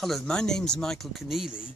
Hello, my name's Michael Conneely,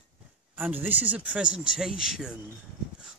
and this is a presentation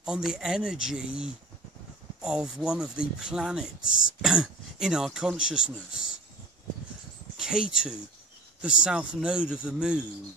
on the energy of one of the planets in our consciousness, Ketu, the south node of the moon.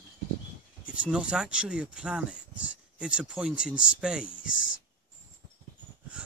It's not actually a planet, it's a point in space.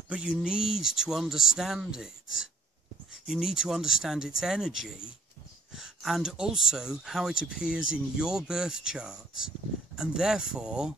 But you need to understand it. You need to understand its energy, and also how it appears in your birth chart, and therefore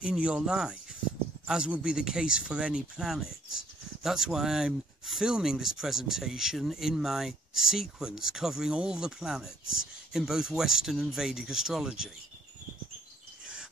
in your life, as would be the case for any planet. That's why I'm filming this presentation in my sequence, covering all the planets in both Western and Vedic astrology.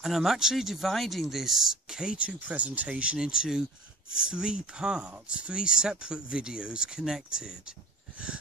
And I'm actually dividing this Ketu presentation into 3 parts, 3 separate videos connected.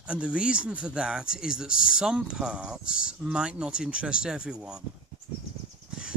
And the reason for that is that some parts might not interest everyone.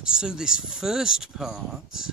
So this first part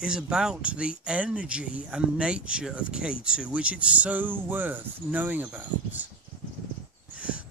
is about the energy and nature of Ketu, which it's so worth knowing about.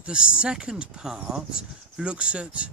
The second part looks at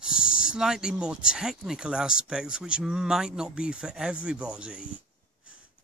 slightly more technical aspects which might not be for everybody,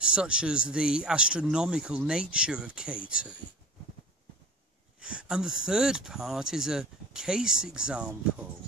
such as the astronomical nature of Ketu. And the third part is a case example,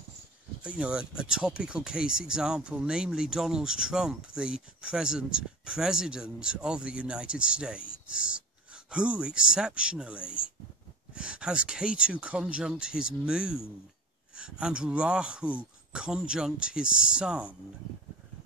a topical case example, namely Donald Trump, the present President of the United States, who exceptionally has Ketu conjunct his moon and Rahu conjunct his sun.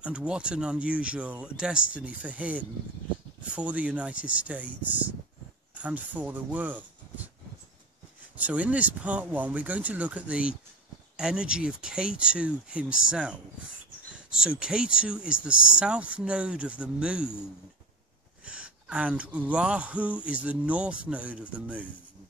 And what an unusual destiny for him, for the United States, and for the world. So in this part 1, we're going to look at the energy of Ketu himself. So Ketu is the south node of the moon, and Rahu is the north node of the moon.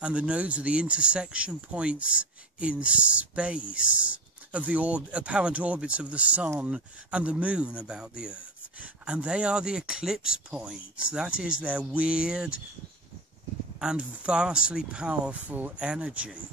And the nodes are the intersection points in space of the apparent orbits of the sun and the moon about the earth, and they are the eclipse points. That is their weird and vastly powerful energy.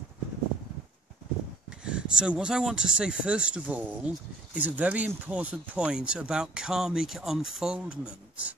So what I want to say first of all is a very important point about karmic unfoldment.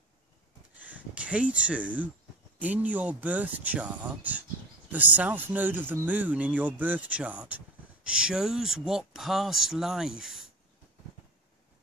Ketu in your birth chart, the south node of the moon in your birth chart, shows what past life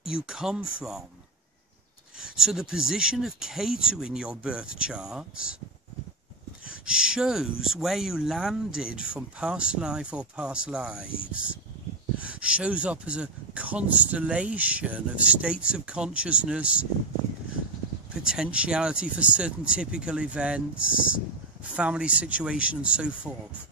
you come from. So the position of Ketu in your birth chart shows where you landed from past life or past lives, shows up as a constellation of states of consciousness, potentiality for certain typical events, family situation and so forth.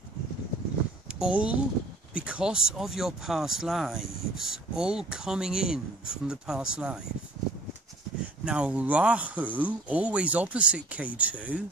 All because of your past lives, all coming in from the past life. Now Rahu, always opposite Ketu,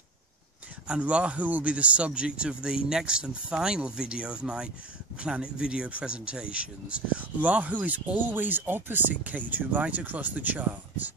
and Rahu will be the subject of the next and final video of my planet video presentations. Rahu is always opposite Ketu right across the chart.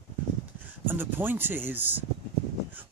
And the point is,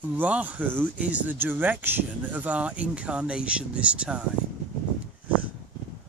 Rahu is the direction of our incarnation this time.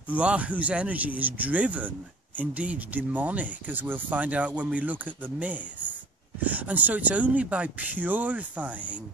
Rahu's energy is driven, indeed demonic, as we'll find out when we look at the myth. And so it's only by purifying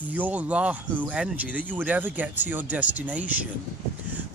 your Rahu energy that you would ever get to your destination.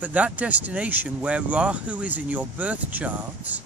But that destination where Rahu is in your birth chart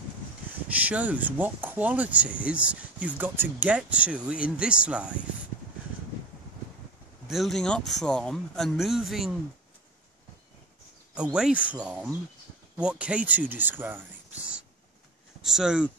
shows what qualities you've got to get to in this life, building up from and moving away from what Ketu describes. So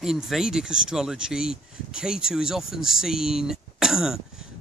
in Vedic astrology, Ketu is often seen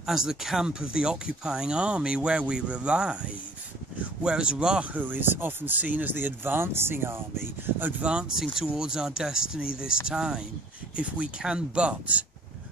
as the camp of the occupying army where we arrive, whereas Rahu is often seen as the advancing army, advancing towards our destiny this time, if we can but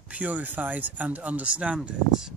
purify it and understand it.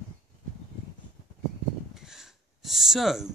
So,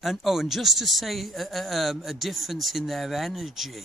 and just to say a difference in their energy,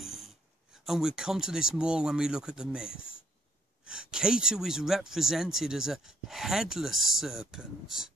and we'll come to this more when we look at the myth. Ketu is represented as a headless serpent.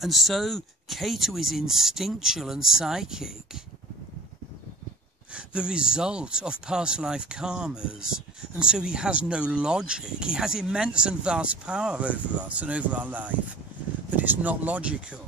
And so Ketu is instinctual and psychic, the result of past life karmas, and so he has no logic. He has immense and vast power over us and over our life, but it's not logical.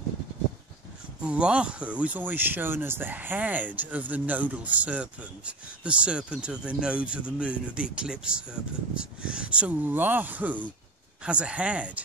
Rahu is always shown as the head of the nodal serpent, the serpent of the nodes of the moon, of the eclipse serpent. So Rahu has a head.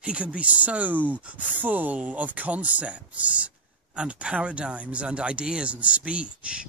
He can be so full of concepts and paradigms and ideas and speech,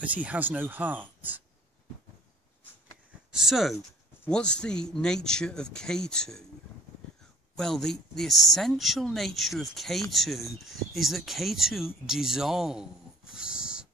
but he has no heart. So, what's the nature of Ketu? Well, the essential nature of Ketu is that Ketu dissolves.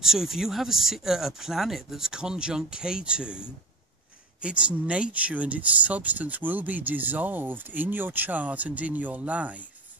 So if you have a planet that's conjunct Ketu, its nature and its substance will be dissolved in your chart and in your life.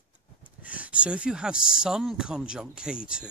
So if you have Sun conjunct Ketu,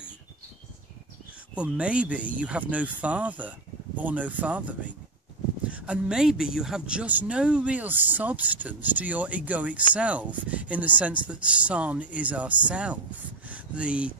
well, maybe you have no father or no fathering. And maybe you have just no real substance to your egoic self, in the sense that Sun is our self, the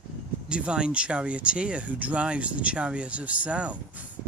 divine charioteer who drives the chariot of self.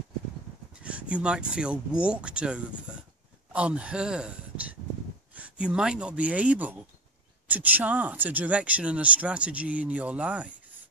You might feel walked over, unheard. You might not be able to chart a direction and a strategy in your life,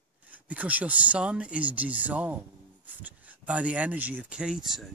because your Sun is dissolved by the energy of Ketu.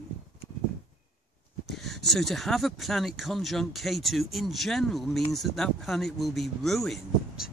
So to have a planet conjunct Ketu in general means that that planet will be ruined.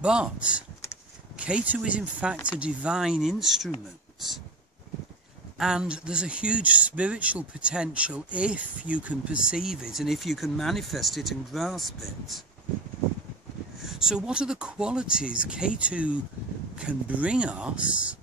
But Ketu is in fact a divine instrument, and there's a huge spiritual potential if you can perceive it and if you can manifest it and grasp it. So what are the qualities Ketu can bring us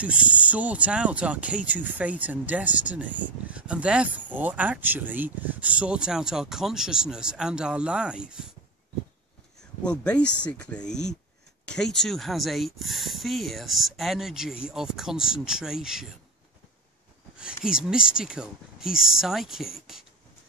to sort out our Ketu fate and destiny, and therefore actually sort out our consciousness and our life? Well, basically, Ketu has a fierce energy of concentration. He's mystical, he's psychic,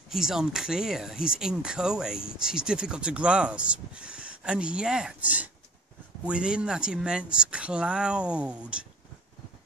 he's unclear, he's inchoate, he's difficult to grasp, and yet within that immense cloud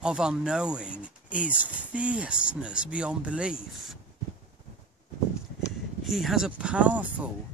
of unknowing is fierceness beyond belief. He has a powerful,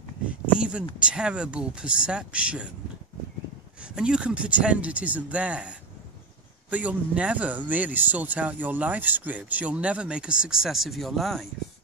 even terrible perception, and you can pretend it isn't there, but you'll never really sort out your life script. You'll never make a success of your life.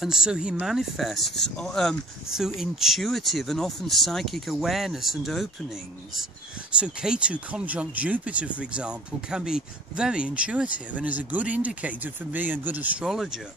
And so he manifests through intuitive and often psychic awareness and openings. So Ketu conjunct Jupiter, for example, can be very intuitive and is a good indicator for being a good astrologer.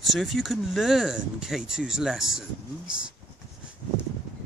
So if you can learn Ketu's lessons,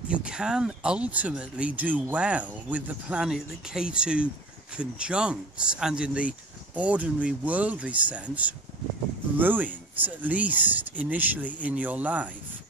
you can ultimately do well with the planet that Ketu conjuncts, and in the ordinary worldly sense, ruins, at least initially in your life,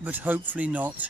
but hopefully not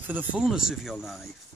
for the fullness of your life.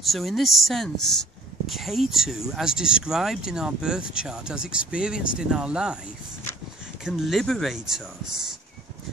So in this sense, Ketu, as described in our birth chart, as experienced in our life, can liberate us.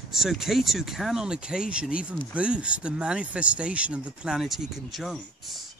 So Ketu can on occasion even boost the manifestation of the planet he conjuncts.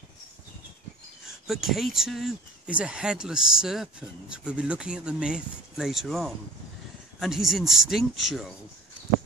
But Ketu is a headless serpent. We'll be looking at the myth later on. And he's instinctual,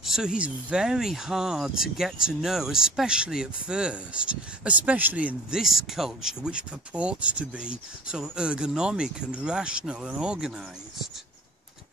so he's very hard to get to know, especially at first, especially in this culture, which purports to be sort of ergonomic and rational and organised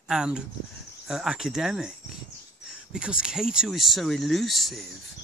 and academic. Because Ketu is so elusive,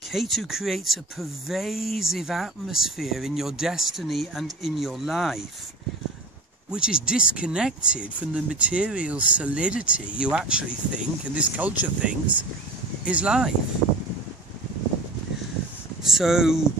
Ketu creates a pervasive atmosphere in your destiny and in your life, which is disconnected from the material solidity you actually think, and this culture thinks, is life. So,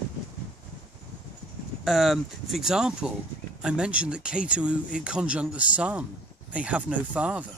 for example, I mentioned that Ketu in conjunct the Sun may have no father.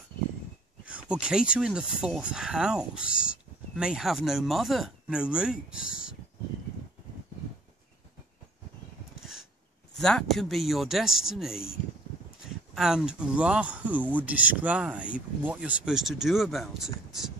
Well, Ketu in the 4th house may have no mother, no roots. That can be your destiny, and Rahu would describe what you're supposed to do about it.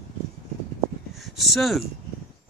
So,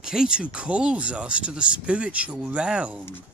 Ketu calls us to the spiritual realm,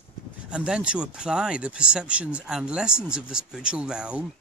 and then to apply the perceptions and lessons of the spiritual realm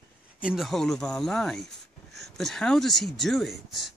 in the whole of our life. But how does he do it?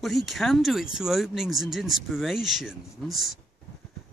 Well, he can do it through openings and inspirations,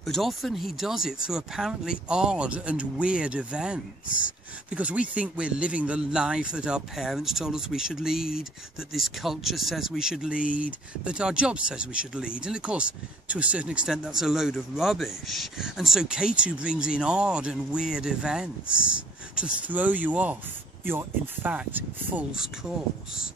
but often he does it through apparently odd and weird events, because we think we're living the life that our parents told us we should lead, that this culture says we should lead, that our job says we should lead. And of course, to a certain extent, that's a load of rubbish. And so Ketu brings in odd and weird events to throw you off your, in fact, false course.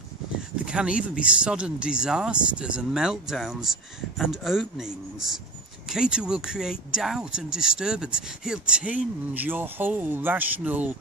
There can even be sudden disasters and meltdowns and openings. Ketu will create doubt and disturbance. He'll tinge your whole rational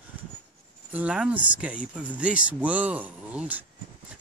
landscape of this world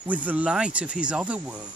with the light of his other world.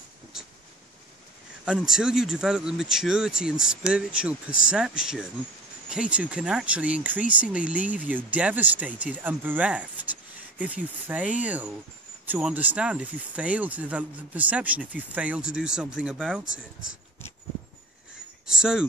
And until you develop the maturity and spiritual perception, Ketu can actually increasingly leave you devastated and bereft if you fail to understand, if you fail to develop the perception, if you fail to do something about it. So,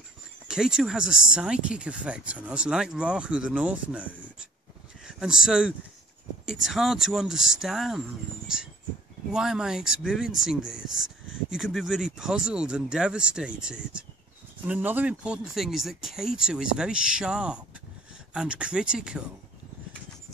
Ketu has a psychic effect on us, like Rahu, the North Node. And so, it's hard to understand. Why am I experiencing this? You can be really puzzled and devastated. And another important thing is that Ketu is very sharp and critical.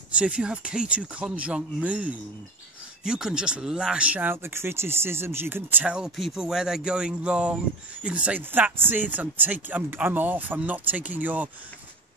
So if you have Ketu conjunct Moon, you can just lash out the criticisms. You can tell people where they're going wrong. You can say, that's it, I'm off. I'm not taking your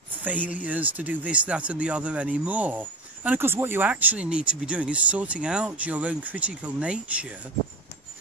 failures to do this, that and the other anymore. And of course, what you actually need to be doing is sorting out your own critical nature,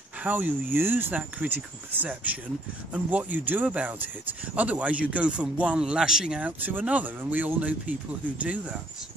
how you use that critical perception and what you do about it. Otherwise, you go from one lashing out to another, and we all know people who do that.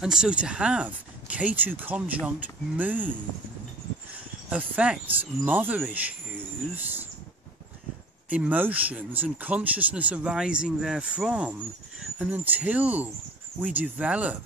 And so to have Ketu conjunct Moon affects mother issues, emotions and consciousness arising therefrom. And until we develop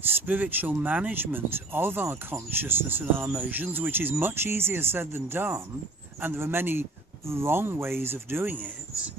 spiritual management of our consciousness and our emotions, which is much easier said than done, and there are many wrong ways of doing it,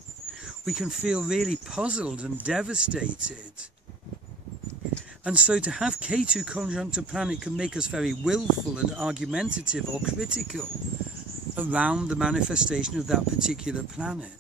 we can feel really puzzled and devastated. And so to have Ketu conjunct a planet can make us very willful and argumentative or critical around the manifestation of that particular planet.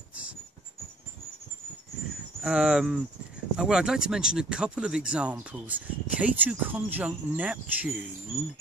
Well, I'd like to mention a couple of examples. Ketu conjunct Neptune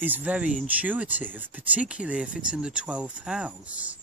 is very intuitive, particularly if it's in the 12th house.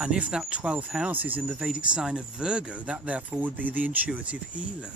And if that 12th house is in the Vedic sign of Virgo, that therefore would be the intuitive healer.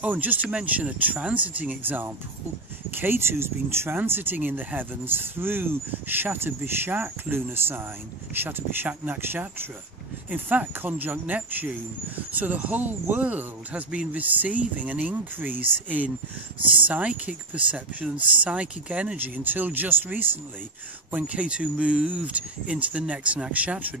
Oh, and just to mention a transiting example, Ketu's been transiting in the heavens through Shatabhishak lunar sign, Shatabhishak Nakshatra. In fact, conjunct Neptune. So the whole world has been receiving an increase in psychic perception and psychic energy until just recently, when Ketu moved into the next Nakshatra,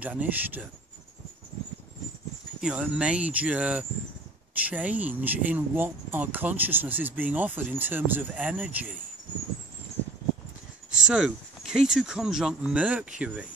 Dhanishta. You know, a major change in what our consciousness is being offered in terms of energy. So, Ketu conjunct Mercury,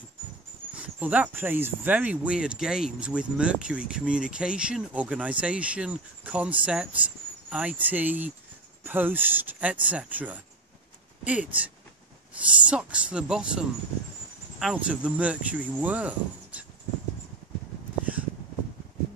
well, that plays very weird games with Mercury communication, organisation, concepts, IT, post, etc. It sucks the bottom out of the Mercury world.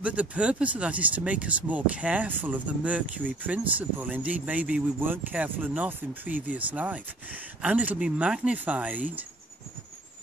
But the purpose of that is to make us more careful of the Mercury principle. Indeed, maybe we weren't careful enough in previous life. And it'll be magnified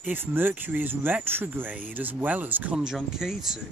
if Mercury is retrograde as well as conjunct Ketu.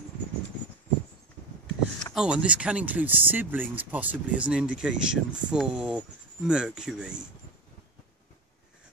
Oh, and this can include siblings possibly as an indication for Mercury.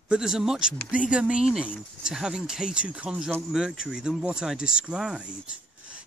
But there's a much bigger meaning to having Ketu conjunct Mercury than what I described.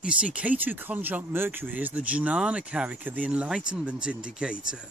You see, Ketu conjunct Mercury is the Jnana Karika, the enlightenment indicator.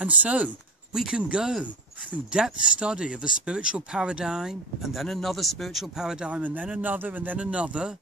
And so, we can go through depth study of a spiritual paradigm, and then another spiritual paradigm, and then another, and then another.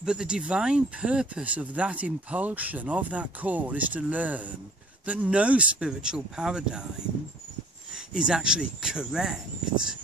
But the divine purpose of that impulsion, of that call, is to learn that no spiritual paradigm is actually correct.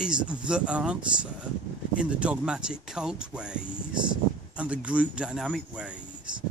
is the answer in the dogmatic cult ways and the group dynamic ways.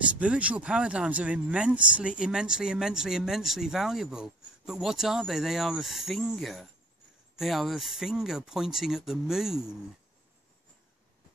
Spiritual paradigms are immensely, immensely, immensely, immensely valuable. But what are they? They are a finger. They are a finger pointing at the moon.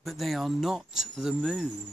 But they are not the moon.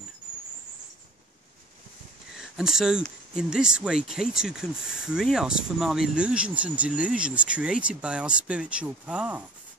And so, in this way, Ketu can free us from our illusions and delusions created by our spiritual path.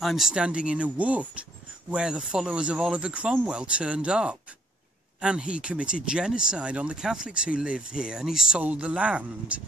I'm standing in a wood where the followers of Oliver Cromwell turned up, and he committed genocide on the Catholics who lived here, and he sold the land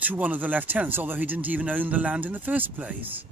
to one of the lieutenants, although he didn't even own the land in the first place.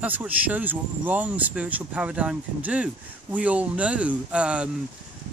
That's what shows what wrong spiritual paradigm can do. We all know,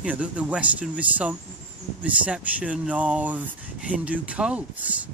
the Western reception of Hindu cults,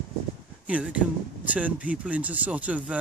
that can turn people into sort of,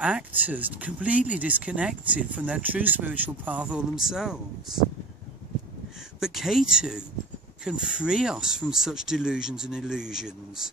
actors completely disconnected from their true spiritual path or themselves. But Ketu can free us from such delusions and illusions.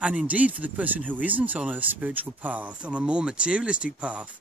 And indeed, for the person who isn't on a spiritual path, on a more materialistic path,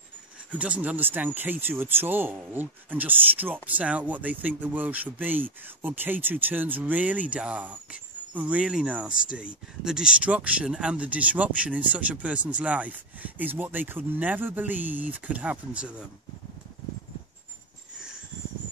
who doesn't understand Ketu at all and just strops out what they think the world should be, well, Ketu turns really dark, really nasty. The destruction and the disruption in such a person's life is what they could never believe could happen to them.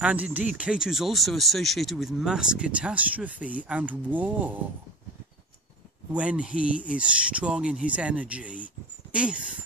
And indeed, Ketu is also associated with mass catastrophe and war when he is strong in his energy, if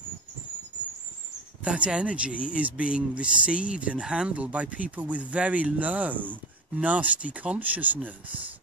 that energy is being received and handled by people with very low, nasty consciousness.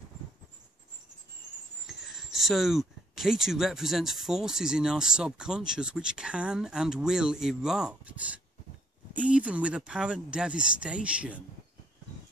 So, Ketu represents forces in our subconscious which can and will erupt, even with apparent devastation,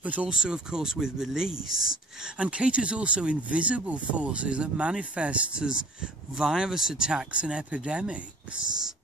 but also, of course, with release. And Ketu is also invisible forces that manifests as virus attacks and epidemics.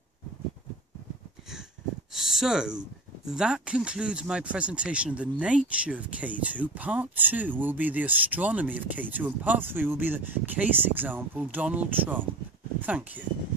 So, that concludes my presentation of the nature of Ketu. Part 2 will be the astronomy of Ketu, and Part 3 will be the case example, Donald Trump. Thank you.